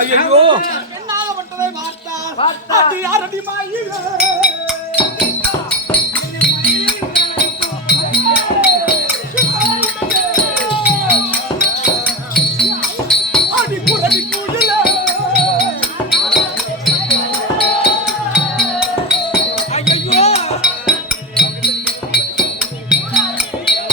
ஐயோ என்னாகப்பட்டதை பார்த்தார் யாரடி மாயில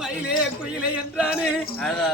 மயிலே குயிலே என்றானே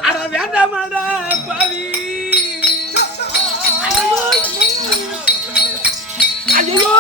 அட வேண்டாமாடா பாவி ஐயோ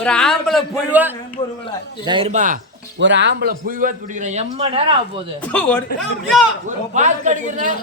ஒரு ஆம்பளை புழுவா தைரியமா ஒரு ஆம்பளை புழுவா துடிக்கிறேன் எம்ம நேரம் ஆக போகுது ஒரு பால் கடிக்கிறேன்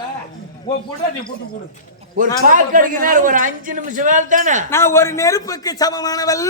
ஒரு பால் கடிக்கிறேன் ஒரு 5 நிமிஷம் வேலை தானே நான் ஒரு நெருப்புக்கு சமமானவள்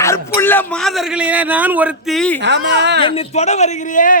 கற்புள்ள மாதர்களே நான் ஒருத்தி என்னை தொட வருகிறியே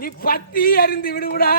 நீ பத்தி அறிந்து விடுவிடா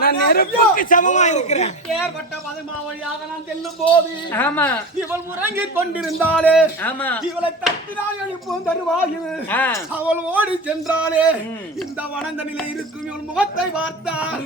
நான் நெருப்புக்கு சமமா இருக்கிறேன் ஏற்பட்ட மதுமா வழியாக நான் செல்லும் போது ஆமா இவள் உறங்கிக் கொண்டிருந்தாளே ஆமா இவளை தட்டினால் எழுப்பும் தருவாயில் அவள் ஓடி சென்றாளே இந்த வளர்ந்த நிலை இருக்கும் இவள் முகத்தை பார்த்தாள்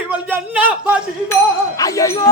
இவள் என்ன பதிவோ ஐயோ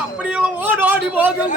அப்படியே ஓடோடி போகும்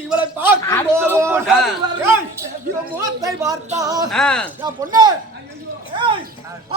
இவளை பார்த்து முகத்தை பார்த்தா பொண்ணு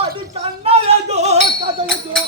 அடி கண்ணாயோ கதையோ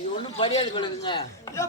இது ஒண்ணும் பரியாது கொடுக்குங்க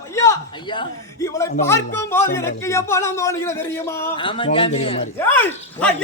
ஐயா ஐயா. இவளை பார்க்கும் போது எனக்கு எவ்வளவு தோணுகிறது தெரியுமா? ஆமா சாமி.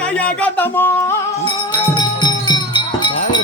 ஐயா காத்தம்மா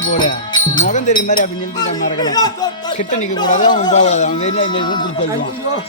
போட முகம் தெரியும் மாதிரி அப்படி நிறுத்திட்டு மறக்கலாம். கிட்ட நிக்க கூடாது, அவன் போகாது, அவன் வெளியே இந்த இது பிடிச்சி சொல்லுவான்.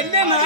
என்னவா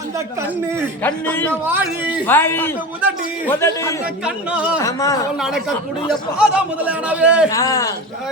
அந்த கண்ணு கண்ணு அந்த வாழி வாழி அந்த உதடு உதடு அந்த கண்ணோ ஆமா. அவள் நடக்கக்கூடிய பாதம் முதலானவே ஆ.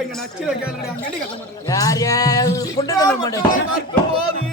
இங்க நச்சில கேளுங்க அங்கடி கத்த மாட்டேன் யார் யார் புண்டதனம் பண்ண பார்க்கும்போது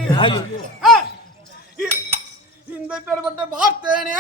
இந்த பெருமட்ட பார்த்தேனே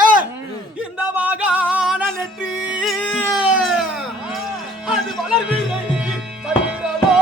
இந்த வாகான நெற்றி அது வளர்வீரை பண்ணுகிறதோ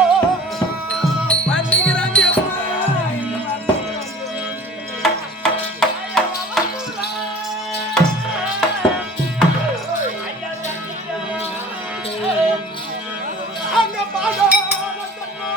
அங்க பாகான கண்ணா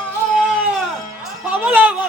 அவளவா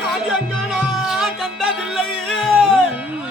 ராஜ்யங்களா கண்டதில்லை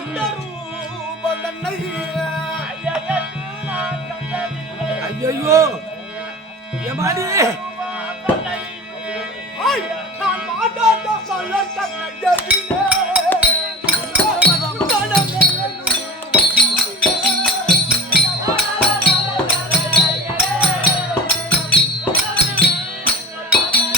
இந்த ரூபம் தன்னை ஐயோ ஏமாடி நான் மாட்டாத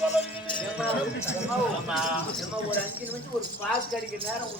மலர் கண்ணே ஒரு 5 நிமிஷம் ஒரு பாஸ் கிடைக்கிற நேரம்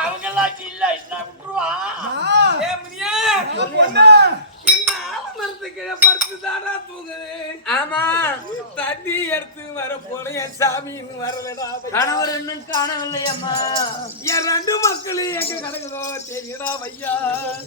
அவங்க எல்லாம் இல்ல என்ன விட்டுருவா இந்த ஆலமரத்து கீழே படுத்து தானா தூங்குது. ஆமா. தண்ணி எடுத்து வர போல என் சாமின்னு வரலடா. கணவர் இன்னும் காணவில்லை அம்மா. என் 2 மக்களும் எங்க கிடக்குதோ தெரியுதா வையா.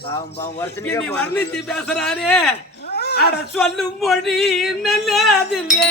பாவம் பாவம் நீ வர்ணிச்சு பேசுறாரே அட சொல்லும் மொழி நல்லதில்லை.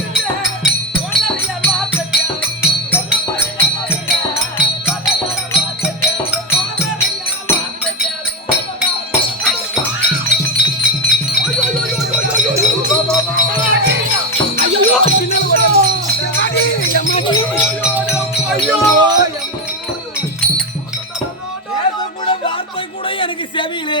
வார்த்தை கூட எனக்கு செவியிலே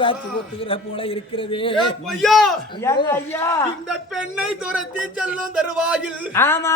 காட்சி கொடுத்துக்கிற போல இருக்கிறது. இந்த பெண்ணை துரத்தி செல்லும் தருவாயில் ஆமா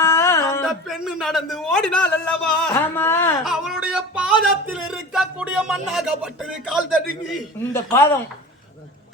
அந்த பெண்ணு நடந்து ஓடினாள் அல்லவா? ஆமா. அவளுடைய பாதத்தில் இருக்கக்கூடிய மண்ணாகப்பட்டது கால் தடுங்கி இந்த பாதம்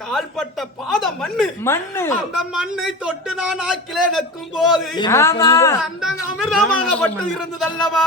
கால்பட்ட பாதம் மண்ணு மண்ணு அந்த மண்ணை தொட்டு நான் ஆக்கிலே நக்கும் போது ஆமா. அந்த அமிர்தமாகப்பட்டது இருந்ததல்லவா?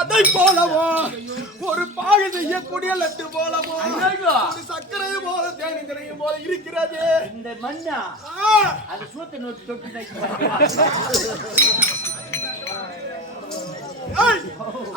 அதை போலவோ ஒரு பாகு செய்யக்கூடிய லட்டு போலவோ ஒரு சர்க்கரை போல தேனிகரையும் போல இருக்கிறது இந்த மண்ணா. அது சூத்த நோட்டு தொட்டு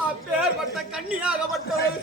அப்பேற்பட்ட கன்னியாகப்பட்டவள்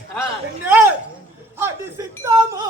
அது சித்தாமா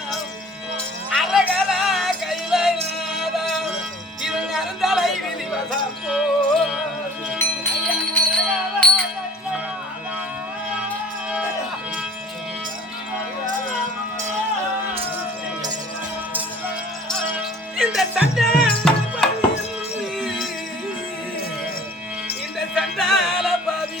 சண்டால பாவி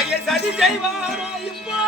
ஐய சதி செய்வாரோ இப்போ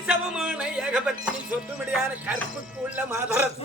சமமான ஏகபத்தினி சொத்துமடியான கற்புக்கு உள்ள மாதரசு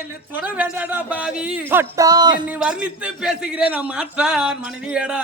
என்னை தொட வேண்டாடா பாவி என்னை வர்ணித்து பேசுகிறேன் நான் மாற்றான் மனைவியடா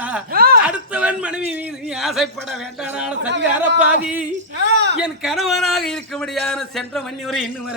அடுத்தவன் மனைவி மீது நீ ஆசைப்பட வேண்டாடா சரியார பாவி என் கணவனாக இருக்கும்படியான சென்ற மன்னிவரை இன்னும்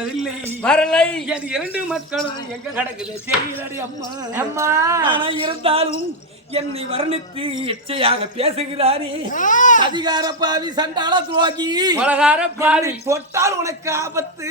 வரவில்லை என் 2 மக்களும் எங்க கிடக்குது தெரியலடி அம்மா அம்மா ஆனா இருந்தாலும் என்னை வர்ணித்து இச்சையாக பேசுகிறாரே அதிகார பாவி சண்டாள துரோகி உலகார பாவி தொட்டால் உனக்கு ஆபத்து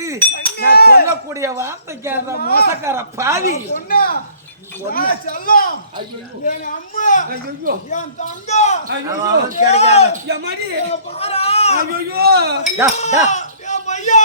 நான் சொல்லக்கூடிய வார்த்தை கேட்ற மோசக்கார பாவி செல்லம் என் அம்மா என் தங்கம் என் மணி பாரா ஐயோ என் பையா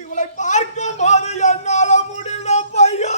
இவளை பார்க்கும் போது என்னால முடியல பையா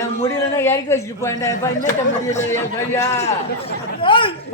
என் முடியலன்னா இறக்கி வச்சுட்டு போயிட்டேன் முடியல என் கையா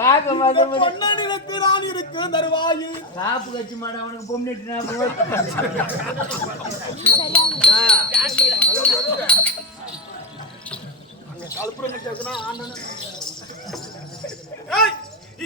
பார்க்க பொன்னனுக்கு நான் இருக்கு தருவாயில் காப்பு கட்சி மாட அவனுக்கு பொம்மிட்டுனா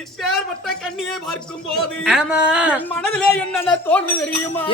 இப்பேற்பட்ட கண்ணியை பார்க்கும் போது என் மனதிலே என்னென்ன தோன்று தெரியுமா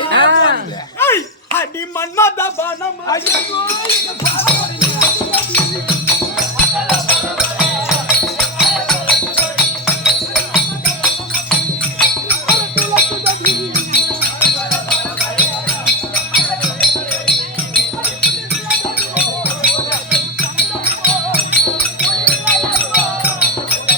அடி மன்மத பணம்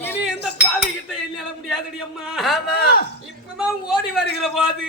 இனி எந்த பாவி கிட்ட என்னால முடியாதடி அம்மா இப்பதான் ஓடி வருகிற போது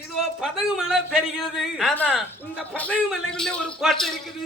இதோ பதகு மலை தெரிகிறது இந்த பதகு மலைக்குள்ள ஒரு கோட்டை இருக்குது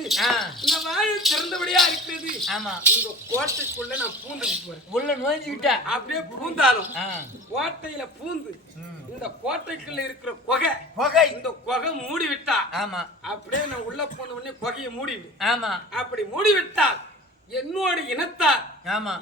இந்த வாழை திறந்தபடியா இருக்குது இந்த கோட்டைக்குள்ள நான் பூந்து போறேன் உள்ள நோய்ஞ்சுக்கிட்ட அப்படியே பூந்தாலும் கோட்டையில பூந்து இந்த கோட்டைக்குள்ள இருக்கிற கொகை இந்த கொகை மூடி விட்டா அப்படியே நான் உள்ள போன உடனே கொகையை மூடிவிடு அப்படி மூடி விட்டா என்னோட இனத்தார்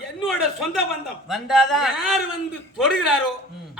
என்னோட சொந்த பந்தம் வந்தாதான் யார் வந்து தொடுகிறாரோ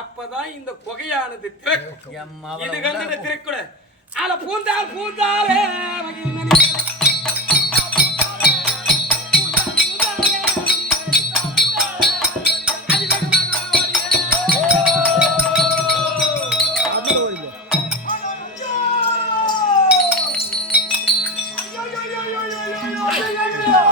அப்பதான் இந்த கொகையானது திறக்கும் இது கண்ட திறக்கூட அல பூந்தாலே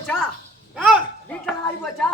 போச்சா வீட்டுல ஆகி போச்சா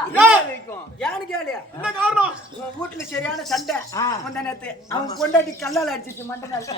ஏன்னு கேளு என்ன காரணம் உன் வீட்டுல சரியான சண்டை வந்த நேத்து அவன் கொண்டாடி கல்லால் அடிச்சிச்சு மண்டை நாள்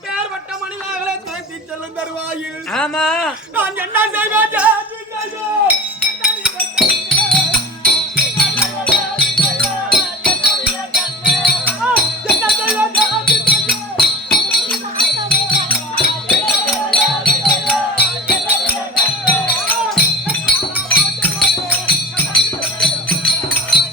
பேர் வட்ட மணிவாகல தேத்தி செல்லும் தருவாயில் ஆமா நான் என்ன செய்வேன்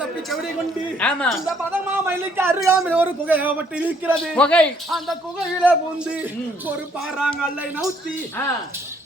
தப்பி செவடி கொண்டு இந்த பதமா மயிலுக்கு அருகாமல் ஒரு குகையாகப்பட்டு இருக்கிறது அந்த குகையில பூந்து ஒரு பாறாங்கல்லை நவுத்தி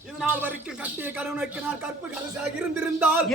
இதனால் வரைக்கும் கட்டிய கருணைக்கு நான் கற்பு கலசாக இருந்திருந்தால்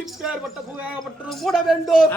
இப்பேற்பட்ட குகையாகப்பட்டு மூட வேண்டும்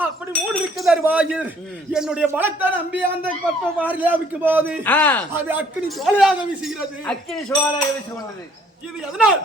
அப்படி மூடி இருக்கு தருவாயில் என்னுடைய பலத்தை நம்பி அந்த பக்கம் பார்வையாவிக்கும் போது அது அக்னி சோலையாக வீசுகிறது இது எதனால்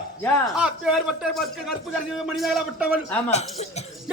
பேர்பட்ட கற்பு கருணை மணிமேகலப்பட்டவள்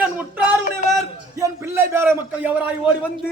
என் உற்றார் உடையவர் என் பிள்ளை பேர மக்கள் எவராய் ஓடி வந்து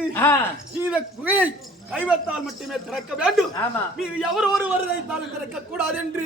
இந்த குகையை கைவத்தால் மட்டுமே திறக்க வேண்டும் மீது எவர் ஒருவர் வைத்தாலும் திறக்க கூடாது என்று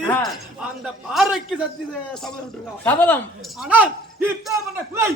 அந்த பாறைக்கு சத்தி சபதம் ஆனால் இப்ப குகை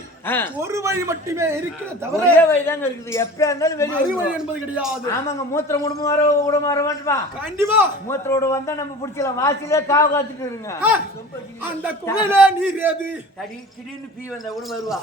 ஒரு வழி மட்டுமே இருக்கிற தவிர வழிதாங்க இருக்குது எப்ப இருந்தாலும் வெளியே வழி என்பது கிடையாது ஆமாங்க மூத்திரம் விட மாற மாட்டோமா கண்டிப்பா மூத்திரோட வந்தா நம்ம பிடிச்சலாம் வாசிலே காவு காத்துட்டு இருங்க அந்த குகையில நீர் ஏது திடீர்னு பீ வந்தா கூட வருவா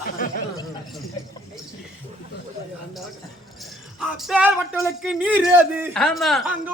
அப்பேற்பட்டவளுக்கு நீர் ஏது அங்க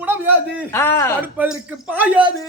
உணவு ஏது தடுப்பதற்கு பாயாது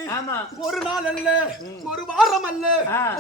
ஒரு நாள் அல்ல ஒரு வாரம் அல்ல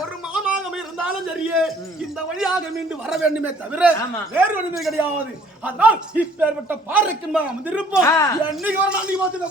ஒரு மாதம் இருந்தாலும் சரியே இந்த வழியாக மீண்டும் வர வேண்டுமே தவிர வேறு ஒன்றுமே கிடையாது அதனால் இப்பேற்பட்ட பாறைக்கு அமர்ந்திருப்போம் என்னைக்கு ஒரு நாளைக்கு பார்த்து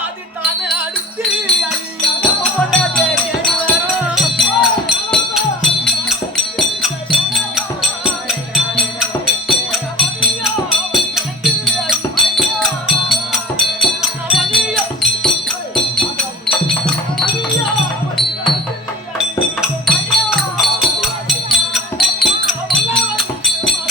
அது தானே அடித்து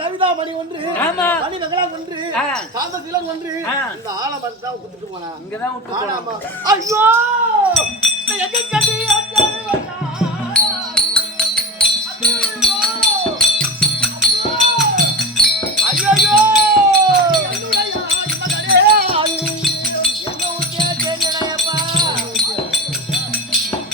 கவிதாமணி ஒன்று மணி மகளம் ஒன்று சாந்த சிலம் ஒன்று இந்த ஆலமரத்தை தான் விட்டுட்டு போனா இங்கதான் விட்டு ஐயோ